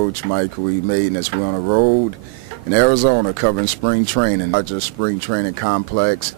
Coach Mike, we made as we're on the road in Arizona covering spring training. DODGER spring training complex,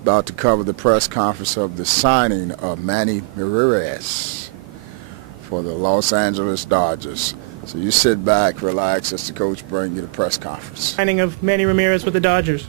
about to cover the press conference of the signing of Manny Ramirez for the Los Angeles Dodgers. So you sit back, relax as the coach brings you the press conference. Signing of Manny Ramirez with the Dodgers.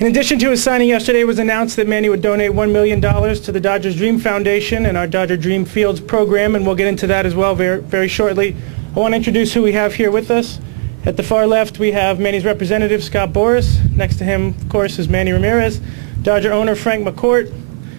In addition to his signing yesterday, it was announced that Manny would donate $1 million to the Dodgers Dream Foundation and our Dodger Dream Fields program, and we'll get into that as well very shortly. I want to introduce who we have here with us. At the far left, we have Manny's representative, Scott Boras. Next to him, of course, is Manny Ramirez. Dodger owner, Frank McCourt.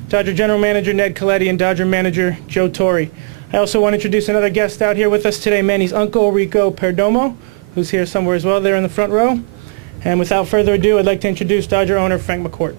Dodger general manager, Ned Colletti, and Dodger manager, Joe Torre. I also want to introduce another guest out here with us today, Manny's uncle, Rico Perdomo, who's here somewhere as well, there in the front row. And without further ado, I'd like to introduce Dodger owner Frank McCourt.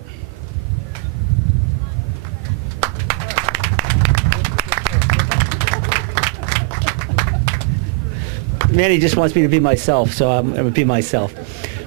Manny just wants me to be myself, so I'm going to be myself.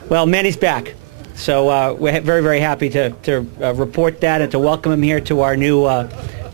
Well, Manny's back, so we're very happy to report that and to welcome him here to our new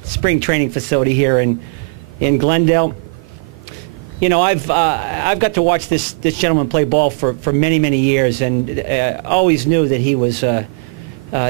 spring training facility here in Glendale. You know, I've got to watch this gentleman play ball for many years, and always knew that he was a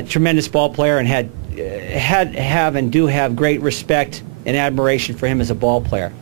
tremendous ball player and have and do have great respect and admiration for him as a ball player.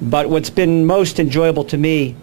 But what's been most enjoyable to me,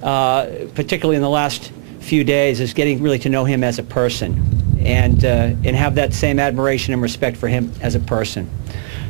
particularly in the last few days, is getting really to know him as a person and have that same admiration and respect for him as a person.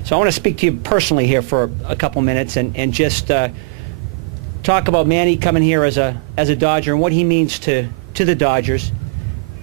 So I want to speak to you personally here for a couple minutes and just talk about Manny coming here as a Dodger and what he means to the Dodgers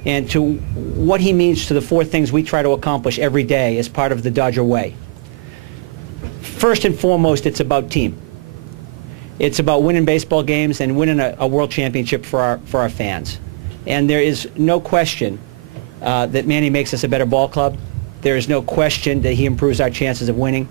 and to what he means to the four things we try to accomplish every day as part of the Dodger way. First and foremost, it's about team. It's about winning baseball games and winning a world championship for our fans. And there is no question that Manny makes us a better ball club. There is no question that he improves our chances of winning.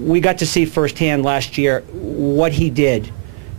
We got to see firsthand last year what he did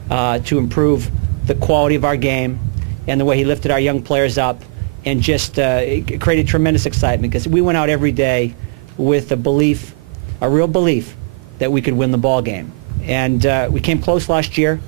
to improve the quality of our game and the way he lifted our young players up and just created tremendous excitement because we went out every day with a belief, a real belief, that we could win the ball game. And we came close last year.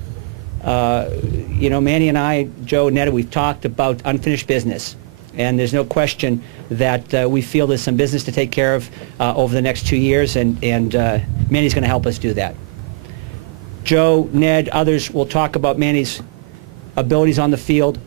You know, Manny and I, Joe and Ned, we've talked about unfinished business. And there's no question that we feel there's some business to take care of over the next 2 years, and Manny's going to help us do that. Joe, Ned, others will talk about Manny's abilities on the field.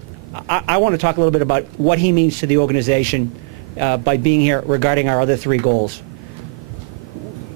I want to talk a little bit about what he means to the organization by being here regarding our other three goals.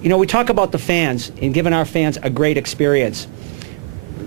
You know, we talk about the fans and giving our fans a great experience.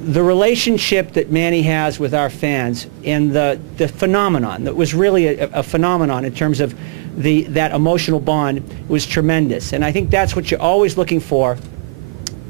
The relationship that Manny has with our fans and the phenomenon that was really a phenomenon in terms of that emotional bond was tremendous. And I think that's what you're always looking for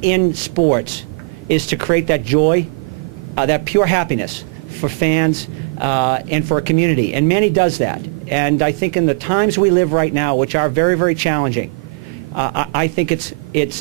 in sports, is to create that joy, that pure happiness for fans and for a community. And Manny does that. And I think in the times we live right now, which are very challenging, I think it's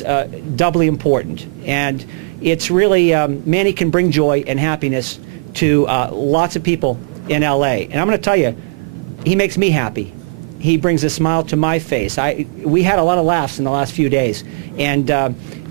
doubly important. And it's really, Manny can bring joy and happiness to lots of people in L.A. And I'm going to tell you, he makes me happy. He brings a smile to my face. We had a lot of laughs in the last few days, and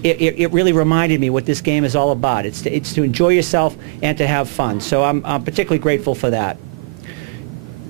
it really reminded me what this game is all about. It's to enjoy yourself and to have fun. So I'm particularly grateful for that.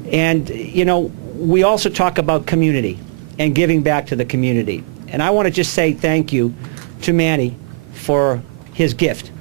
And, you know, we also talk about community and giving back to the community. And I want to just say thank you to Manny for his gift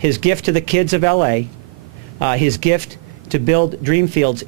to the kids of L.A., his gift to build dream fields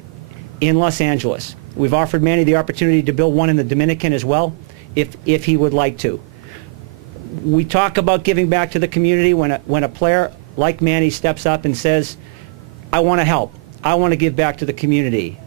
in Los Angeles. We've offered Manny the opportunity to build one in the Dominican as well, if he would like to. We talk about giving back to the community when a player like Manny steps up and says, I want to help. I want to give back to the community.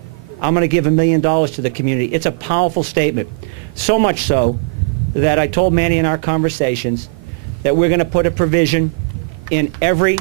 I'm going to give $1 million to the community. It's a powerful statement. So much so that I told Manny in our conversations that we're going to put a provision in every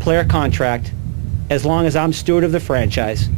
player contract, as long as I'm steward of the franchise,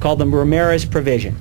called the Ramirez provision.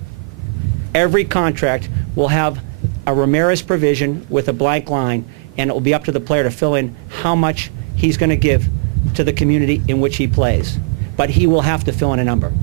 Every contract will have a Ramirez provision with a blank line, and it will be up to the player to fill in how much he's going to give to the community in which he plays. But he will have to fill in a number.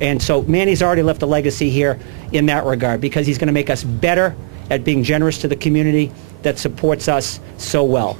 And so Manny's already left a legacy here in that regard, because he's going to make us better at being generous to the community that supports us so well.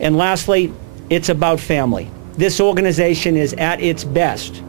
And lastly, it's about family. This organization is at its best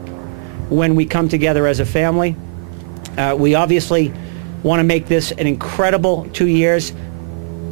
when we come together as a family. We obviously want to make this an incredible 2 years,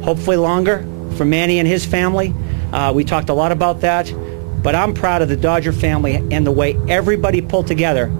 hopefully longer, for Manny and his family. We talked a lot about that, but I'm proud of the Dodger family and the way everybody pulled together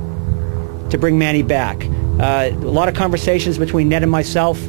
to bring Manny back. A lot of conversations between Ned and myself,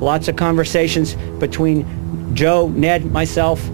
lots of conversations between Joe, Ned, myself,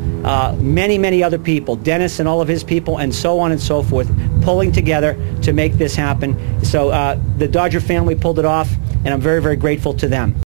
many other people, Dennis and all of his people, and so on and so forth, pulling together to make this happen. So the Dodger family pulled it off, and I'm very, very grateful to them.